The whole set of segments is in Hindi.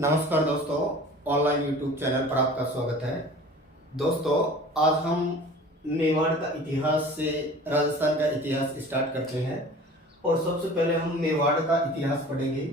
नमस्कार दोस्तों, ऑनलाइन यूट्यूब चैनल पर आपका स्वागत है। दोस्तों, आज हम मेवाड़ का इतिहास से राजस्थान का इतिहास स्टार्ट करते हैं और सबसे पहले हम मेवाड़ का इतिहास पढ़ेंगे।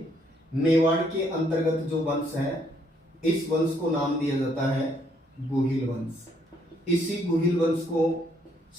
मेवाड़ के अंतर्गत जो वंश है, इस वंश को नाम दिया जाता है गुहिल वंश। इसी गुहिल वंश को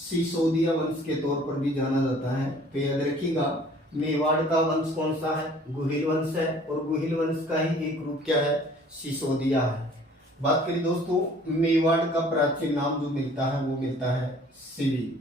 सिसोदिया वंश के तौर पर भी जाना जाता है। तो याद रखिएगा, मेवाड़ का वंश कौन सा है? गुहिल वंश है। और गुहिल वंश का ही एक रूप क्या है? सिसोदिया है। बात करें दोस्तों, मेवाड़ का प्राचीन नाम जो मिलता है वो मिलता है सिवी।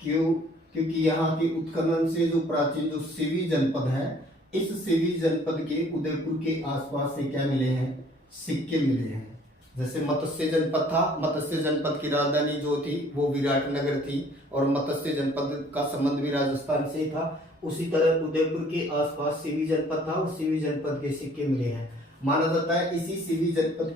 क्यों? क्योंकि यहाँ के उत्खनन से जो प्राचीन जो सिवी जनपद है, इस सिवी जनपद के उदयपुर के आसपास से क्या मिले हैं? सिक्के मिले हैं। जैसे मत्स्य जनपद था, मत्स्य जनपद की राजधानी जो थी वो विराटनगर थी और मत्स्य जनपद का संबंध भी राजस्थान से था। उसी तरह उदयपुर के आसपास सिवी जनपद था और सिवी जनपद के सिक्के मिले हैं। माना जाता है इसी सिवी जनपद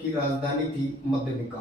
की राजधानी थी मध्यमिका।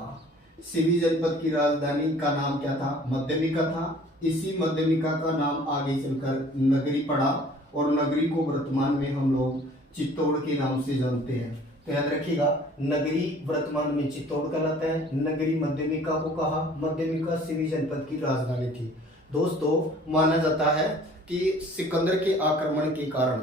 सिवी जनपद की राजधानी का नाम क्या था? मध्यमिका था। इसी मध्यमिका का नाम आगे चलकर नगरी पड़ा और नगरी को वर्तमान में हम लोग चित्तौड़ के नाम से जानते हैं। तो याद रखिएगा, नगरी वर्तमान में चित्तौड़ कहलाता है। नगरी मध्यमिका को कहा। मध्यमिका सिवी जनपद की राजधानी थी। दोस्तों, माना जाता है कि सिकंदर के आक्रमण के कारण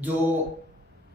जो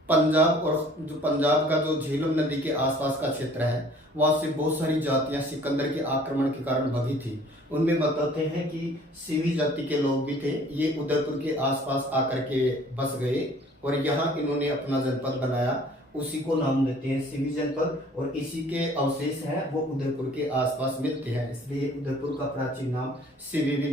पंजाब का जो झेलम नदी के आसपास का क्षेत्र है, वहां से बहुत सारी जातियां सिकंदर के आक्रमण के कारण भगी थी। उनमें बताते हैं कि सिवी जाति के लोग भी थे। ये उदयपुर के आसपास आकर के बस गए और यहाँ इन्होंने अपना जनपद बनाया। उसी को नाम देते हैं सिवी जनपद और इसी के अवशेष हैं वो उदयपुर के आसपास मिलते हैं, इसलिए उदयपुर का प्राचीन नाम सिवी भी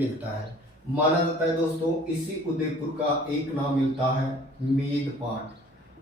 मिलता है। माना जाता है दोस्तों, इसी उदयपुर का एक नाम मिलता है मेदपाट,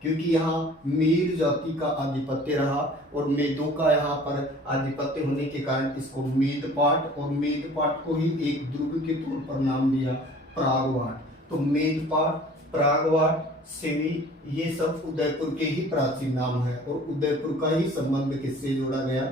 क्योंकि यहाँ मीर जाति का आधिपत्य रहा और मेदों का यहाँ पर आधिपत्य होने के कारण इसको मेदपाट, और मेदपाट को ही एक दुर्ग के तौर पर नाम दिया प्रागवाट। तो मेदपाट, प्रागवाट, सिवी, ये सब उदयपुर के ही प्राचीन नाम है और उदयपुर का ही संबंध किससे जोड़ा गया?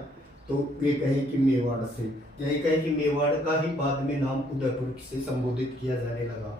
तो ये कहे कि मेवाड़ से। यही कहे कि मेवाड़ का ही बाद में नाम उदयपुर से संबोधित किया जाने लगा।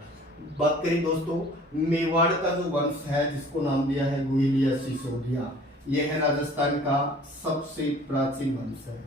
बात करें दोस्तों, मेवाड़ का जो वंश है जिसको नाम दिया है गुहिल या सिसोदिया, यह है राजस्थान का सबसे प्राचीन वंश है।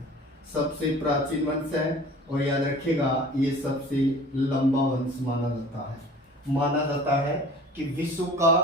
सबसे प्राचीन वंश है और याद रखिएगा, ये सबसे लंबा वंश माना जाता है। माना जाता है कि विश्व का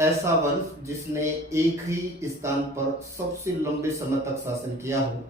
ऐसा वंश जिसने एक ही स्थान पर सबसे लंबे समय तक शासन किया हो,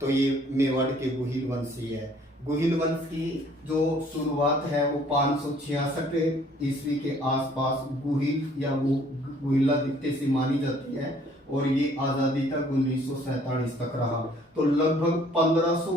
तो ये मेवाड़ के गुहिल वंश ही है। गुहिल वंश की जो शुरुआत है वो 566 ईस्वी के आसपास गुहिल या वो गुहिलादित्य से मानी जाती है और ये आजादी तक 1947 तक रहा। तो लगभग 1500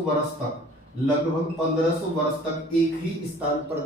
वर्ष तक एक ही स्थान पर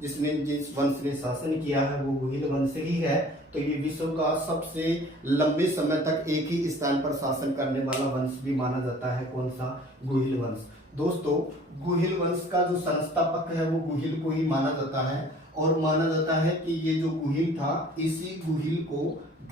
जिस वंश ने शासन किया है वो गुहिल वंश ही है। तो ये विश्व का सबसे लंबे समय तक एक ही स्थान पर शासन करने वाला वंश भी माना जाता है। कौन सा? गुहिल वंश। दोस्तों, गुहिल वंश का जो संस्थापक है वो गुहिल को ही माना जाता है और माना जाता है कि ये जो गुहिल था, इसी गुहिल को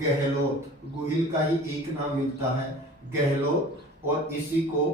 गहलोत, गुहिल का ही एक नाम मिलता है गहलोत, और इसी को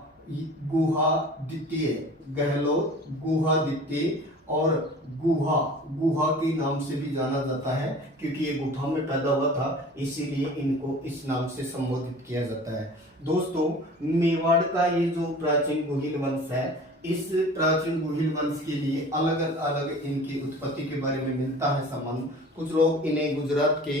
गुहादित्य, गहलोत, गुहादित्य और गुहा के नाम से भी जाना जाता है, क्योंकि ये गुफा में पैदा हुआ था, इसीलिए इनको इस नाम से संबोधित किया जाता है। दोस्तों, मेवाड़ का ये जो प्राचीन गुहिल वंश है, इस प्राचीन गुहिल वंश के लिए अलग अलग इनकी उत्पत्ति के बारे में मिलता है संबंध। कुछ लोग इन्हें गुजरात के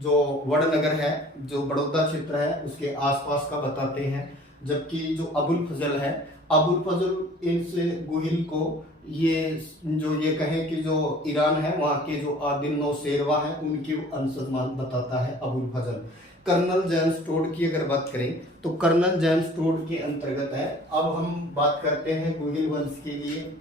जो वडनगर है, जो बड़ौदा क्षेत्र है, उसके आसपास का बताते हैं, जबकि जो अबुल फजल है, अबुल फजल इनसे गुहिल को ये कहें कि जो ईरान है वहाँ के जो आदिम नौशेरवा है उनकी अंशज बताता है अबुल फजल। कर्नल जेम्स टोड की अगर बात करें तो कर्नल जेम्स टोड के अंतर्गत है। अब हम बात करते हैं गुहिल वंश के लिए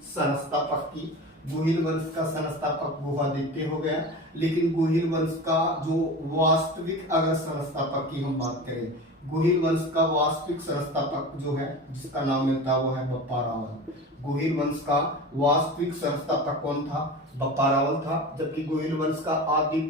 संस्थापक की। गुहिल वंश का संस्थापक गुहादित्य हो गया, लेकिन गुहिल वंश का जो वास्तविक अगर संस्थापक की हम बात करें, गुहिल वंश का वास्तविक संस्थापक जो है जिसका नाम मिलता है वो है बप्पा रावल। गुहिल वंश का वास्तविक संस्थापक कौन था? बप्पा रावल था। जबकि गुहिल वंश का आदि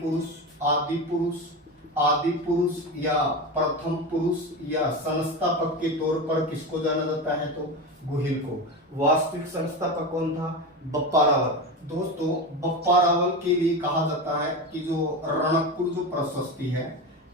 पुरुष या प्रथम पुरुष या संस्थापक के तौर पर किसको जाना जाता है? तो गुहिल को। वास्तविक संस्थापक कौन था? बप्पा रावल। दोस्तों, बप्पा रावल के लिए कहा जाता है कि जो रणकपुर जो प्रशस्ति है,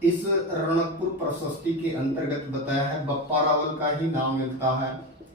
इस रणकपुर प्रशस्ति के अंतर्गत बताया है बप्पा रावल का ही नाम मिलता है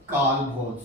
कालभोज।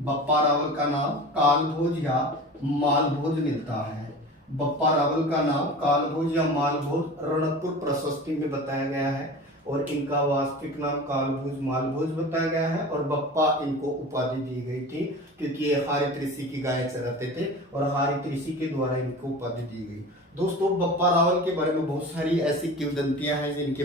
बप्पा रावल का नाम कालभोज या मालभोज मिलता है। बप्पा रावल का नाम कालभोज या मालभोज रणकपुर प्रशस्ति में बताया गया है और इनका वास्तविक नाम कालभोज मालभोज बताया गया है और बप्पा इनको उपाधि दी गई थी क्योंकि ये हारित ऋषि की गाय चराते थे और हारित ऋषि के द्वारा इनको उपाधि दी गई। दोस्तों बप्पा रावल के बारे में बहुत सारी ऐसी किंवदंतियां हैं जिनके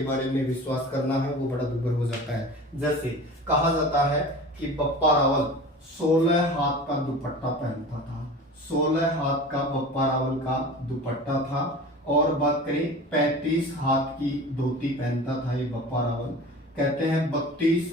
बारे में विश्वास करना है वो बड़ा दुर्भर हो जाता है। जैसे कहा जाता है कि बप्पा रावल 16 हाथ का दुपट्टा पहनता था। 16 हाथ का बप्पा रावल का दुपट्टा था। और बात करें 35 हाथ की धोती पहनता था ये बप्पा रावल। कहते हैं 32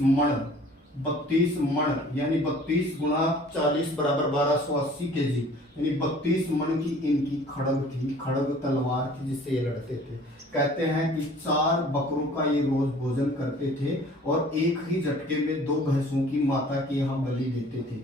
मण यानी 32 गुणा 40 बराबर 1280 केजी यानी 32 मण की इनकी खड़ग थी, खड़ग तलवार थी जिससे ये लड़ते थे। कहते हैं कि 4 बकरों का ये रोज भोजन करते थे और एक ही झटके में 2 भैंसों की माता की यहाँ बलि देते थे।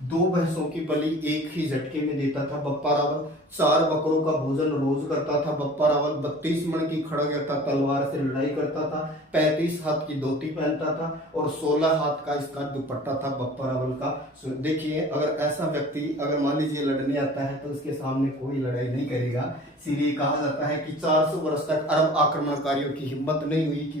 2 भैंसों की बलि एक ही झटके में देता था बप्पा रावल। 4 बकरों का भोजन रोज करता था बप्पा रावल। 32 मण की खड़ग तलवार से लड़ाई करता था। 35 हाथ की धोती पहनता था और 16 हाथ का इसका दुपट्टा था बप्पा रावल का। देखिए अगर ऐसा व्यक्ति अगर मान लीजिए लड़ने आता है तो उसके सामने कोई लड़ाई नहीं करेगा। इसीलिए कहा जाता है कि 400 वर्ष तक अरब आक्रमणकारियों की हिम्मत नहीं हुई कि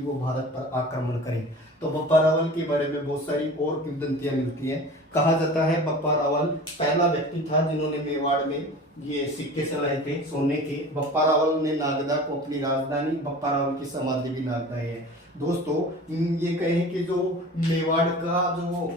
वो भारत पर आक्रमण करें। तो बप्पा रावल के बारे में बहुत सारी और किंवदंतियां मिलती हैं। कहा जाता है बप्पा रावल पहला व्यक्ति था जिन्होंने मेवाड़ में ये सिक्के चलाए थे सोने के। बप्पा रावल ने नागदा को अपनी राजधानी, बप्पा रावल की समाधि भी नागदा है। दोस्तों ये कहें कि जो मेवाड़ का जो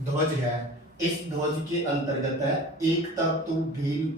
ध्वज है इस ध्वज के अंतर्गत है एकता तू भील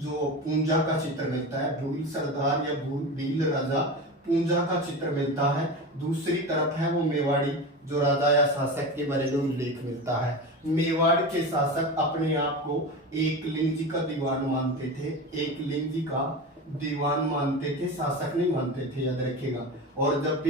जो पूंजा का चित्र मिलता है। भूल सरदार या भील राजा पूंजा का चित्र मिलता है। दूसरी तरफ है वो मेवाड़ी जो राजा या शासक के बारे में उल्लेख मिलता है। मेवाड़ के शासक अपने आप को एकलिंग जी का दीवान मानते थे। एकलिंग जी का दीवान मानते थे, शासक नहीं मानते थे, याद रखिएगा। और जब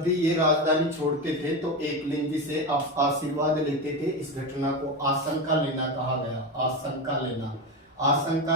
भी ये राजधानी छोड़ते थे तो एकलिंग जी से आशीर्वाद लेते थे। इस घटना को आशंका लेना कहा गया। आशंका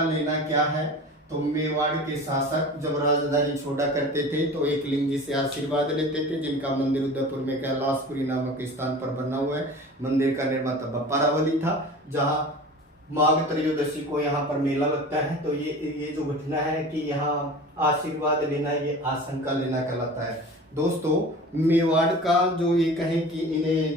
लेना क्या है? तो मेवाड़ के शासक जब राजधानी छोड़ा करते थे तो एकलिंग जी से आशीर्वाद लेते थे, जिनका मंदिर उदयपुर में कैलाशपुरी नामक स्थान पर बना हुआ है। मंदिर का निर्माता बप्पा रावल ही था। जहाँ माघ त्रयोदशी को यहाँ पर मेला लगता है। तो ये जो घटना है कि यहाँ आशीर्वाद लेना, ये आशंका लेना कहलाता है। दोस्तों मेवाड़ का जो ये कहें कि इन्हें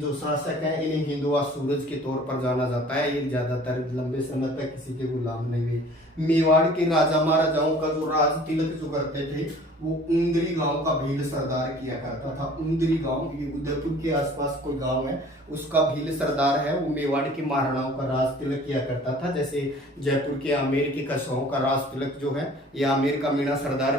जो शासक है इन्हें हिंदुआ सूरज के तौर पर जाना जाता है। ये ज्यादातर लंबे समय तक किसी के गुलाम नहीं हुए। मेवाड़ के राजा महाराजाओं का जो राज तिलक जो करते थे वो उंदरी गांव का भील सरदार किया करता था। उंदरी गांव ये उदयपुर के आसपास कोई गांव है, उसका भील सरदार है वो मेवाड़ की महाराणाओं का राज तिलक किया करता था। जैसे जयपुर के आमेर के कछुओं का राज तिलक जो है ये आमेर का मीणा सरदार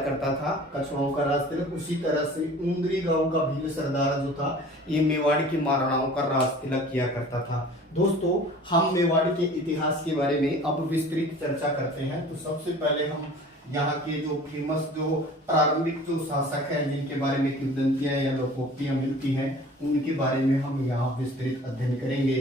करता था कछुओं का राज तिलक, उसी तरह से उंदरी गांव का भील सरदार जो था ये मेवाड़ की महाराणाओं का राज तिलक किया करता था। दोस्तों हम मेवाड़ के इतिहास के बारे में अब विस्तृत चर्चा करते हैं। तो सबसे पहले हम यहाँ के जो फेमस जो प्रारंभिक जो शासक हैं जिनके बारे में किंवदंतियां या लोकोक्तियां मिलती हैं उनके बारे में हम यहाँ विस्तृत अध्ययन करेंगे।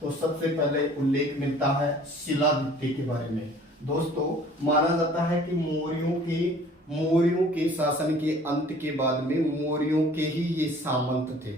तो सबसे पहले उल्लेख मिलता है शिलादित्य के बारे में। दोस्तों माना जाता है कि मौर्यों के शासन के अंत के बाद में मौर्यों के ही ये सामंत थे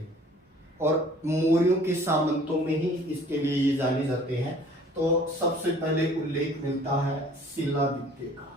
और मौर्यों के सामंतों में ही इसके लिए ये जाने जाते हैं। तो सबसे पहले उल्लेख मिलता है शिलादित्य का।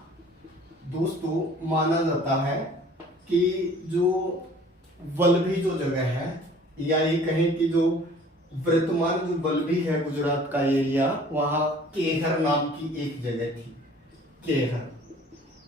दोस्तों माना जाता है कि जो वल्लभी जो जगह है या ये कहें कि जो वर्तमान जो वल्लभी है गुजरात का एरिया, वहां केहर नाम की एक जगह थी। केहर,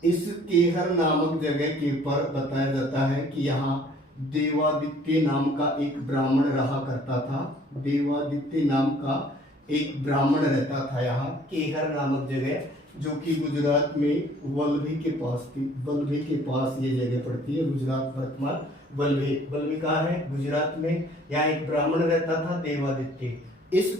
इस केहर नामक जगह के ऊपर बताया जाता है कि यहाँ देवादित्य नाम का एक ब्राह्मण रहा करता था। देवादित्य नाम का एक ब्राह्मण रहता था यहाँ केहर नामक जगह, जो कि गुजरात में वल्लभी के पास थी। वल्लभी के पास ये जगह पड़ती है, गुजरात वर्तमान वल्लभी कहाँ है? गुजरात में। यहाँ एक ब्राह्मण रहता था देवादित्य। इस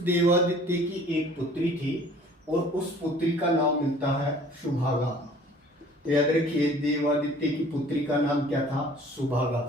देवादित्य की एक पुत्री थी और उस पुत्री का नाम मिलता है सुभागा। तो याद रखिए देवादित्य की पुत्री का नाम क्या था? सुभागा।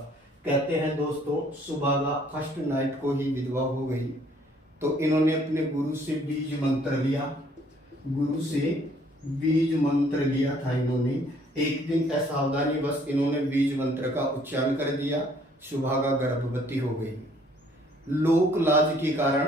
कहते हैं दोस्तों सुभागा फर्स्ट नाइट को ही विधवा हो गई। तो इन्होंने अपने गुरु से बीज मंत्र लिया। गुरु से बीज मंत्र लिया था इन्होंने। एक दिन असावधानीवश इन्होंने बीज मंत्र का उच्चारण कर दिया, सुभागा गर्भवती हो गई। लोक लाज के कारण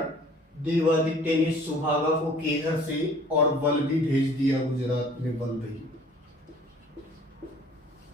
देवादित्य ने सुभागा को केहर से और वल्लभी भेज दिया, गुजरात में वल्लभी।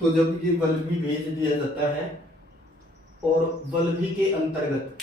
तो जब ये वल्लभी भेज दिया जाता है और वल्लभी के अंतर्गत